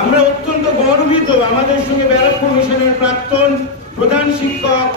আমরা অত্যন্ত গর্বিত আমাদের সঙ্গে ব্যারাকপুর মিশনের প্রাক্তন প্রধান শিক্ষক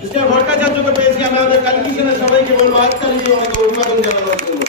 মিস্টার ভট্টাচার্যকে পেয়েছি। আমি আমাদের কালকি সেনার সবাইকে বলবো হাততালি দিয়ে আমাকে অভিবাদন জানানোর জন্য।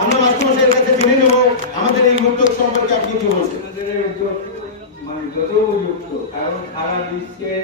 আমরা মাস্টারমশাইয়ের কাছে জেনে নেব আমাদের এই উদ্যোগ সম্পর্কে আপনি কি বলছেন। মানে যত উপযুক্ত, কারণ সারা বিশ্বের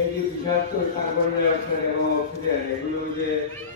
এই যে বিষাক্ত কার্বন ডাইঅক্সাইড এবং অক্সিজেন এগুলো যে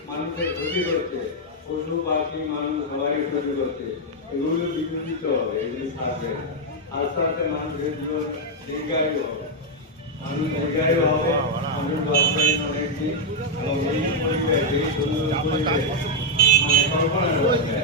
মানুষের ক্ষতি করছে, পশু পাখি মানুষ সবারই ক্ষতি করছে, এগুলো বিকশিত হবে। এগুলি থাকবে আস্তে আস্তে মানুষের জীবন দীর্ঘায়ু হবে, মানুষ দীর্ঘায়ু হবে, মানুষ বাঁচবেন অনেক দিন। এবং এই পরিবেশ, এই সুন্দর পরিবেশ মানে কল্পনা করছে।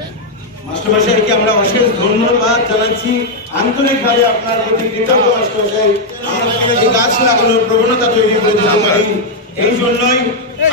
মাস্টারমশাইকে আমরা অশেষ ধন্যবাদ জানাচ্ছি, আন্তরিকভাবে আপনার প্রতি কৃতজ্ঞ। মাস্টারমশাই আমরা এই গাছ লাগানোর প্রবণতা তৈরি করে দিতে পারি, এই জন্যই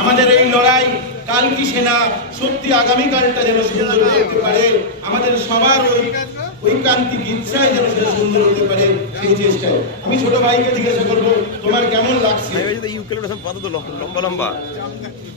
আমাদের এই লড়াই। কালকি সেনা সত্যি আগামীকালটা যেন সুন্দর করতে পারে, আমাদের সবার ঐকান্তিক ইচ্ছায় যেন সেটা সুন্দর হতে পারে, সেই চেষ্টায়। আমি ছোট ভাইকে জিজ্ঞাসা করবো, তোমার কেমন লাগছে?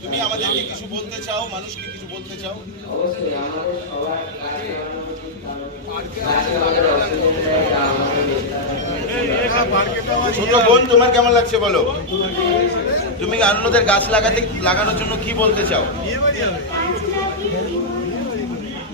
তুমি আমাদেরকে কিছু বলতে চাও, মানুষকে কিছু বলতে চাও? অবশ্যই আমাদের সবার ছোট বোন, তোমার কেমন লাগছে বলো? তুমি অন্যদের গাছ লাগানোর জন্য কি বলতে চাও?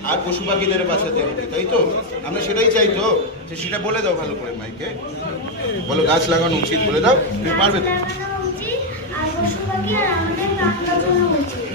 আর পশু পাখিদের বাঁচাতে হবে, তাই তো? আমরা সেটাই চাই তো, যে সেটা বলে দাও ভালো করে মাইকে, বলো গাছ লাগানো উচিত, বলে দাও, তুমি পারবে তো?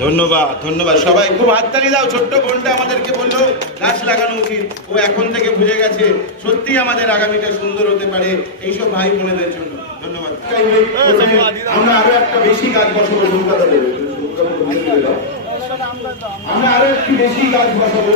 ধন্যবাদ, ধন্যবাদ সবাই, খুব হাততালি দাও। ছোট্ট বোনটা আমাদেরকে বললো গাছ লাগানো উচিত, ও এখন থেকে বুঝে গেছে সত্যি আমাদের আগামীটা সুন্দর হতে পারে এইসব ভাই বোনেদের জন্য। ধন্যবাদ। আমরা আরো একটা বেশি গাছ বসাবো, আমরা আরো একটু বেশি গাছ বসাবো।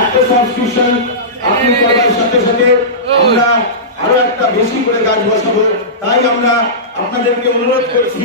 একটা সাবস্ক্রিপশন আপনি করার সাথে সাথে আমরা আরো একটা বেশি করে গাছ বসাবো। তাই আমরা আপনাদেরকে অনুরোধ করছি,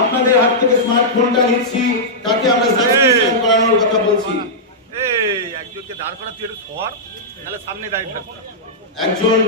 আপনাদের হাত থেকে স্মার্টফোনটা নিচ্ছি, তাকে আমরা সাবস্ক্রিপশন করানোর কথা বলছি। একজনকে দাঁড় করা তুই সর, নাহলে সামনে দাঁড়িয়ে থাকবে। একজন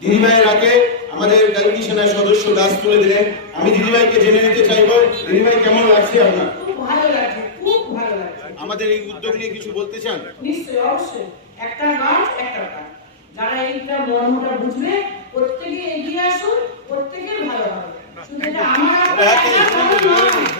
দিদিভাইয়ের হাতে আমাদের কালকি সেনার সদস্য গাছ তুলে দিলেন। আমি দিদিভাইকে জেনে নিতে চাইবো, দিদিভাই কেমন লাগছে আপনার? খুব ভালো লাগছে, খুব ভালো লাগছে। আমাদের এই উদ্যোগ নিয়ে কিছু বলতে চান? নিশ্চয়ই, অবশ্যই। একটা গাছ একটা গাছ, যারা এইটা মর্মটা বুঝবে প্রত্যেকে এগিয়ে আসুন, প্রত্যেকের ভালো হবে। শুধু এটা আমার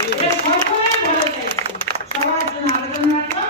এটা সকলের ভালো চাইছে, সবার জন্য আবেদন রাখলাম।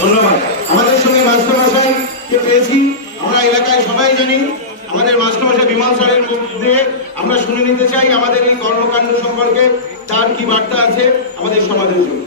ধন্যবাদ। আমাদের সঙ্গে মাস্টারমশাই কে পেয়েছি, আমরা এলাকায় সবাই জানি। আমাদের মাস্টারমশাই বিমল স্যারের মুখ দিয়ে আমরা শুনে নিতে চাই আমাদের এই কর্মকাণ্ড সম্পর্কে, তার কি বার্তা আছে আমাদের সমাজের জন্য।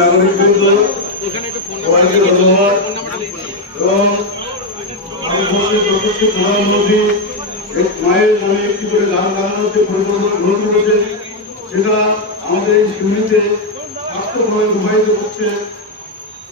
নাগরিকবৃন্দ, সবাইকে ধন্যবাদ। এবং প্রধানমন্ত্রী মায়ের নামে একটি করে গাছ লাগানোর যে পরিকল্পনা গ্রহণ করেছে, সেটা আমাদের এই শিবিরতে সার্থকভাবে প্রবাহিত করছে।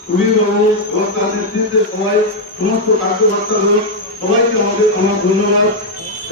সুবীরবাবু এবং তার নেতৃত্বে সবাই, সমস্ত কার্যকর্তাদের সবাইকে আমার ধন্যবাদ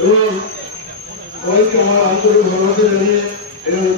এবং সবাইকে আমার আন্তরিক ভালোবাসা জানিয়ে এখানে